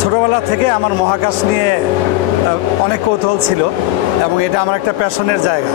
ছোটোবেলা থেকে আমার মহাকাশ নিয়ে অনেক কৌতূহল ছিল এবং এটা আমার একটা প্যাশনের জায়গা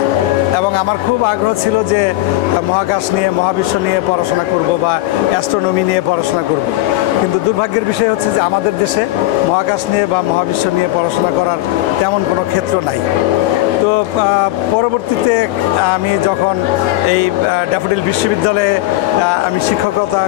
এবং আমার খুব আগ্রহ ছিল যে মহাকাশ নিয়ে মহাবিশ্ব নিয়ে পড়াশোনা করব বা অ্যাস্ট্রোনমি নিয়ে পড়াশোনা করব। কিন্তু দুর্ভাগ্যের বিষয় হচ্ছে যে আমাদের দেশে মহাকাশ নিয়ে বা মহাবিশ্ব নিয়ে পড়াশোনা করার তেমন কোনো ক্ষেত্র নাই। তো পরবর্তীতে আমি যখন এই ড্যাফোডিল বিশ্ববিদ্যালয়ে আমি শিক্ষকতা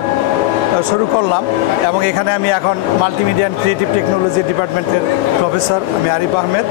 শুরু করলাম এবং এখানে আমি এখন মাল্টিমিডিয়া অ্যান্ড ক্রিয়েটিভ টেকনোলজি ডিপার্টমেন্টের প্রফেসর, আমি আরিফ আহমেদ।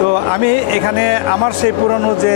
তো আমি এখানে আমার সেই পুরনো যে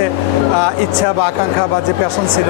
ইচ্ছা বা আকাঙ্ক্ষা বা যে প্যাশন ছিল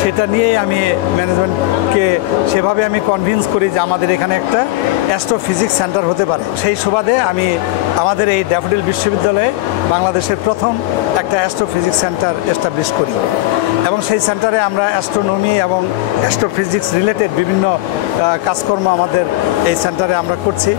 সেটা নিয়েই আমি ম্যানেজমেন্টকে সেভাবে আমি কনভিন্স করি যে আমাদের এখানে একটা অ্যাস্ট্রোফিজিক্স সেন্টার হতে পারে। সেই সুবাদে আমি আমাদের এই ড্যাফোডিল বিশ্ববিদ্যালয়ে বাংলাদেশের প্রথম একটা অ্যাস্ট্রোফিজিক্স সেন্টার এস্টাবলিশ করি এবং সেই সেন্টারে আমরা অ্যাস্ট্রোনমি এবং অ্যাস্ট্রোফিজিক্স রিলেটেড বিভিন্ন কাজকর্ম আমাদের এই সেন্টারে আমরা করছি।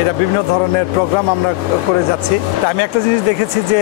এটা বিভিন্ন ধরনের প্রোগ্রাম আমরা করে যাচ্ছি। তা আমি একটা জিনিস দেখেছি যে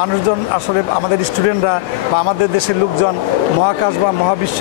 মানুষজন আসলে আমাদের স্টুডেন্টরা বা আমাদের দেশের লোকজন মহাকাশ বা মহাবিশ্ব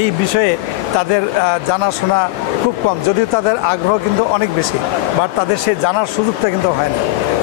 এই বিষয়ে তাদের জানাশোনা খুব কম, যদিও তাদের আগ্রহ কিন্তু অনেক বেশি, বাট তাদের সেই জানার সুযোগটা কিন্তু হয় না।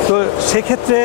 তো সেক্ষেত্রে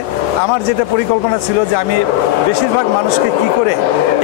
আমার যেটা পরিকল্পনা ছিল যে আমি বেশিরভাগ মানুষকে কি করে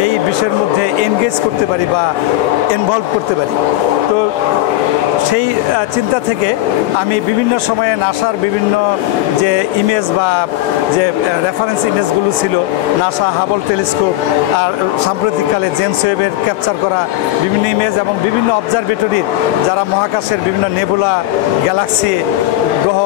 এই বিষয়ের মধ্যে এনগেজ করতে পারি বা ইনভলভ করতে পারি। তো সেই চিন্তা থেকে আমি বিভিন্ন সময়ে নাসার বিভিন্ন যে ইমেজ বা যে রেফারেন্স ইমেজগুলো ছিল, নাসা হাবল টেলিস্কোপ আর সাম্প্রতিককালে জেমস ওয়েবের ক্যাপচার করা বিভিন্ন ইমেজ এবং বিভিন্ন অবজারভেটরির যারা মহাকাশের বিভিন্ন নেবুলা, গ্যালাক্সি, গ্রহ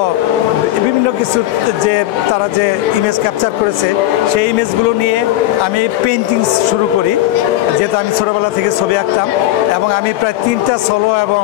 বিভিন্ন কিছু যে তারা যে ইমেজ ক্যাপচার করেছে সেই ইমেজগুলো নিয়ে আমি পেইন্টিং শুরু করি, যেহেতু আমি ছোটোবেলা থেকে ছবি আঁকতাম এবং আমি প্রায় 3টা সোলো এবং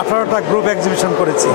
18টা গ্রুপ এক্সিবিশন করেছি।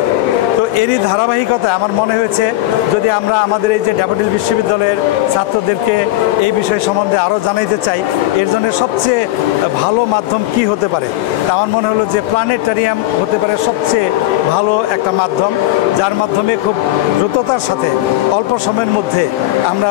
তো এরই ধারাবাহিকতায় আমার মনে হয়েছে যদি আমরা আমাদের এই যে ড্যাফোডিল বিশ্ববিদ্যালয়ের ছাত্রদেরকে এই বিষয় সম্বন্ধে আরও জানাইতে চাই, এর জন্য সবচেয়ে ভালো মাধ্যম কি হতে পারে। আমার মনে হলো যে প্ল্যানেটারিয়াম হতে পারে সবচেয়ে ভালো একটা মাধ্যম, যার মাধ্যমে খুব দ্রুততার সাথে অল্প সময়ের মধ্যে আমরা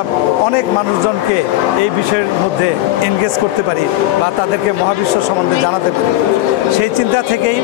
অনেক মানুষজনকে এই বিষয়ের মধ্যে এনগেজ করতে পারি বা তাদেরকে মহাবিশ্ব সম্বন্ধে জানাতে পারি। সেই চিন্তা থেকেই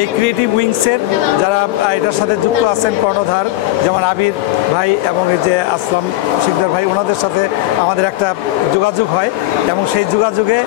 এই ক্রিয়েটিভ উইংসের যারা এটার সাথে যুক্ত আছেন কর্ণধার, যেমন আবির ভাই এবং এই যে আসলাম শিকদার ভাই, ওনাদের সাথে আমাদের একটা যোগাযোগ হয় এবং সেই যোগাযোগে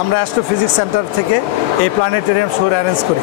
আমরা অ্যাস্ট্রোফিজিক্স সেন্টার থেকে এই প্ল্যানেটেরিয়াম শোর অ্যারেঞ্জ করি।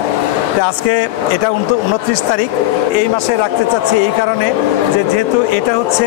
তো আজকে এটা 29 তারিখ এই মাসে রাখতে চাচ্ছি এই কারণে যে যেহেতু এটা হচ্ছে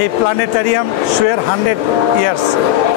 এই প্ল্যানেটারিয়াম শোয়ের 100 ইয়ার্স,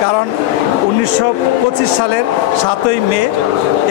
কারণ 1925 সালের 7ই মে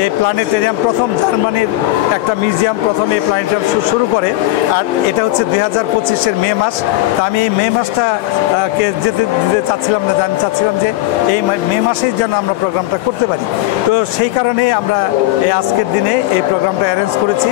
এই প্ল্যানেটেরিয়াম প্রথম জার্মানির একটা মিউজিয়াম প্রথম এই প্ল্যানেটেরিয়াম শুরু করে, আর এটা হচ্ছে 2025-এর মে মাস। তা আমি এই মে মাসটাকে যেতে দিতে চাচ্ছিলাম না, আমি চাচ্ছিলাম যে এই মে মাসেই যেন আমরা প্রোগ্রামটা করতে পারি। তো সেই কারণেই আমরা এই আজকের দিনে এই প্রোগ্রামটা অ্যারেঞ্জ করেছি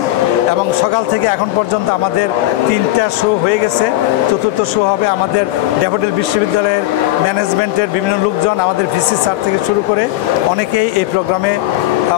এবং সকাল থেকে এখন পর্যন্ত আমাদের 3টা শো হয়ে গেছে, 4র্থ শো হবে। আমাদের ড্যাফোডিল বিশ্ববিদ্যালয়ের ম্যানেজমেন্টের বিভিন্ন লোকজন, আমাদের ভিসি স্যার থেকে শুরু করে অনেকেই এই প্রোগ্রামে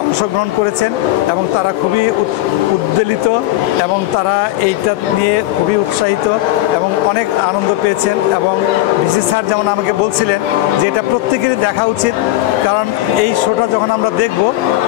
অংশগ্রহণ করেছেন এবং তারা খুবই উদ্বেলিত এবং তারা এইটা নিয়ে খুবই উৎসাহিত এবং অনেক আনন্দ পেয়েছেন। এবং ভিসি স্যার যেমন আমাকে বলছিলেন যে এটা প্রত্যেকেরই দেখা উচিত, কারণ এই শোটা যখন আমরা দেখব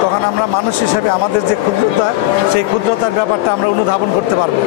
তখন আমরা মানুষ হিসেবে আমাদের যে ক্ষুদ্রতা, সেই ক্ষুদ্রতার ব্যাপারটা আমরা অনুধাবন করতে পারবো।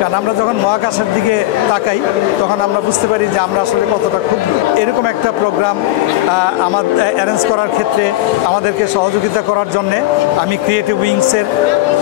কারণ আমরা যখন মহাকাশের দিকে তাকাই তখন আমরা বুঝতে পারি যে আমরা আসলে কতটা ক্ষুদ্র। এরকম একটা প্রোগ্রাম আমাদের অ্যারেঞ্জ করার ক্ষেত্রে আমাদেরকে সহযোগিতা করার জন্যে আমি ক্রিয়েটিভ উইংসের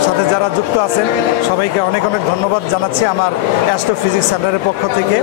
সাথে যারা যুক্ত আছেন সবাইকে অনেক অনেক ধন্যবাদ জানাচ্ছি আমার অ্যাস্ট্রোফিজিক্স সেন্টারের পক্ষ থেকে।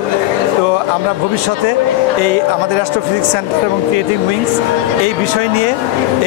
তো আমরা ভবিষ্যতে এই আমাদের অ্যাস্ট্রোফিজিক্স সেন্টার এবং ক্রিয়েটিভ উইংস এই বিষয় নিয়ে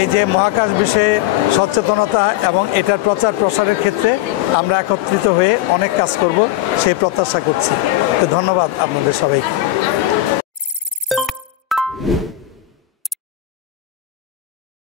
এই যে মহাকাশ বিষয়ে সচেতনতা এবং এটার প্রচার প্রসারের ক্ষেত্রে আমরা একত্রিত হয়ে অনেক কাজ করব সেই প্রত্যাশা করছি। তো ধন্যবাদ আপনাদের সবাইকে।